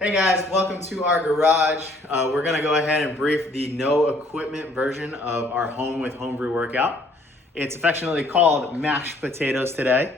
Hey guys, welcome to our garage. We're gonna go ahead and brief the no equipment version of our home with homebrew workout. It's affectionately called mashed potatoes today.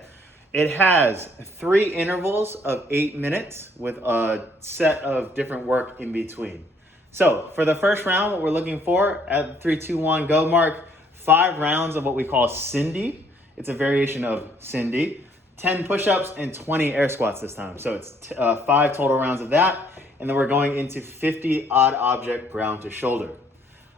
It has 3 intervals of 8 minutes with a set of different work in between. So for the first round, what we're looking for at the 3, 2, 1 go mark, 5 rounds of what we call Cindy. It's a variation of Cindy. 10 push-ups and 20 air squats this time. So it's 5 total rounds of that. And then we're going into 50 odd object ground to shoulder.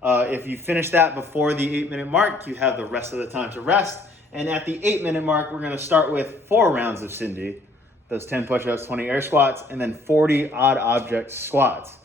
If you finish that before the 8-minute mark, you have the rest of the time to rest. And at the 8-minute mark, we're gonna start with 4 rounds of Cindy, those 10 push-ups, 20 air squats, and then 40 odd object squats.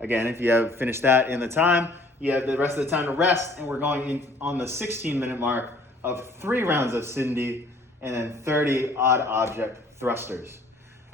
Again, if you have finished that in the time, you have the rest of the time to rest, and we're going in on the 16-minute mark of 3 rounds of Cindy, and then 30 odd object thrusters.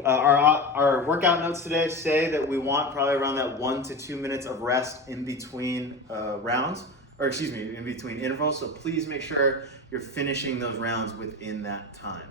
Our workout notes today say that we want probably around that 1 to 2 minutes of rest in between in between intervals. So please make sure you're finishing those rounds within that time.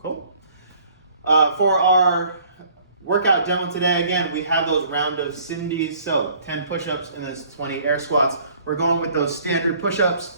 Cool. For our workout demo today, again, we have those round of Cindy's. So 10 push-ups and then 20 air squats. We're going with those standard push-ups.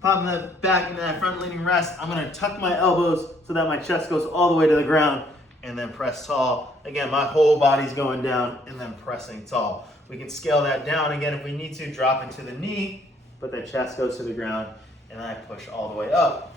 Popping that back into that front leaning rest. I'm gonna tuck my elbows so that my chest goes all the way to the ground and then press tall. Again, my whole body's going down and then pressing tall. We can scale that down again if we need to, drop into the knee, but the chest goes to the ground and I push all the way up.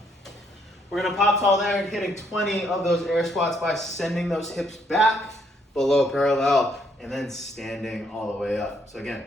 We're gonna pop tall there, hitting 20 of those air squats by sending those hips back below parallel and then standing all the way up. So again,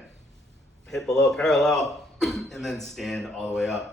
hip below parallel and then stand all the way up.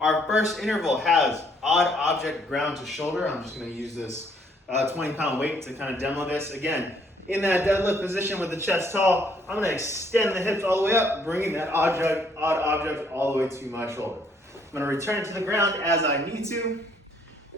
Our first interval has odd object ground to shoulder. I'm just gonna use this 20-pound weight to kind of demo this. Again, in that deadlift position with the chest tall, I'm gonna extend the hips all the way up, bringing that odd object all the way to my shoulder. I'm gonna return it to the ground as I need to,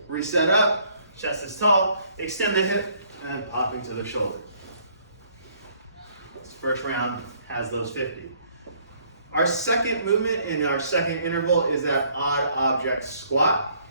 reset up, chest is tall, extend the hip, and popping to the shoulder. This first round has those 50. Our second movement in our second interval is that odd object squat.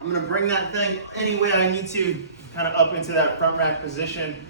I'm gonna bring that thing any way I need to, kind of up into that front rack position,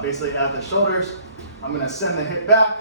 basically at the shoulders. I'm gonna send the hip back,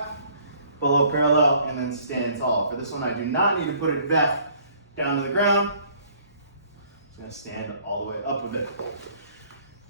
below parallel, and then stand tall. For this one, I do not need to put it back down to the ground. I'm gonna stand all the way up with it.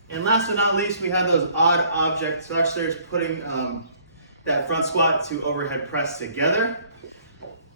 And last but not least, we have those odd object thrusters, putting that front squat to overhead press together.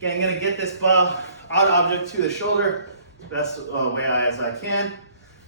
Again, I'm gonna get this odd object to the shoulder, best way as I can.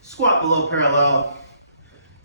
Squat below parallel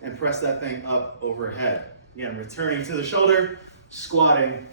and press that thing up overhead. Again, returning to the shoulder, squatting,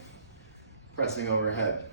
pressing overhead.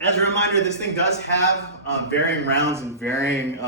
As a reminder, this thing does have varying rounds and varying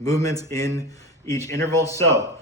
movements in each interval. So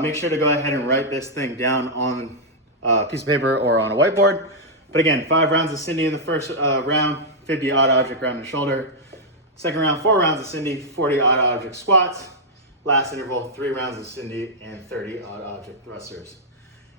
make sure to go ahead and write this thing down on a piece of paper or on a whiteboard. But again, 5 rounds of Cindy in the first round, 50 odd object ground to shoulder. Second round, 4 rounds of Cindy, 40 odd object squats. Last interval, 3 rounds of Cindy and 30 odd object thrusters.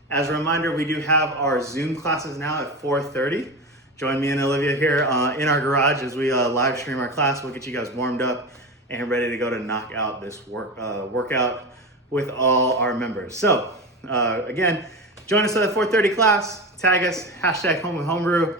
As a reminder, we do have our Zoom classes now at 4:30. Join me and Olivia here in our garage as we live stream our class. We'll get you guys warmed up and ready to go to knock out this workout with all our members. So again, join us at the 4:30 class. Tag us, #HomeWithHomebrew,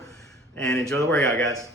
and enjoy the workout, guys.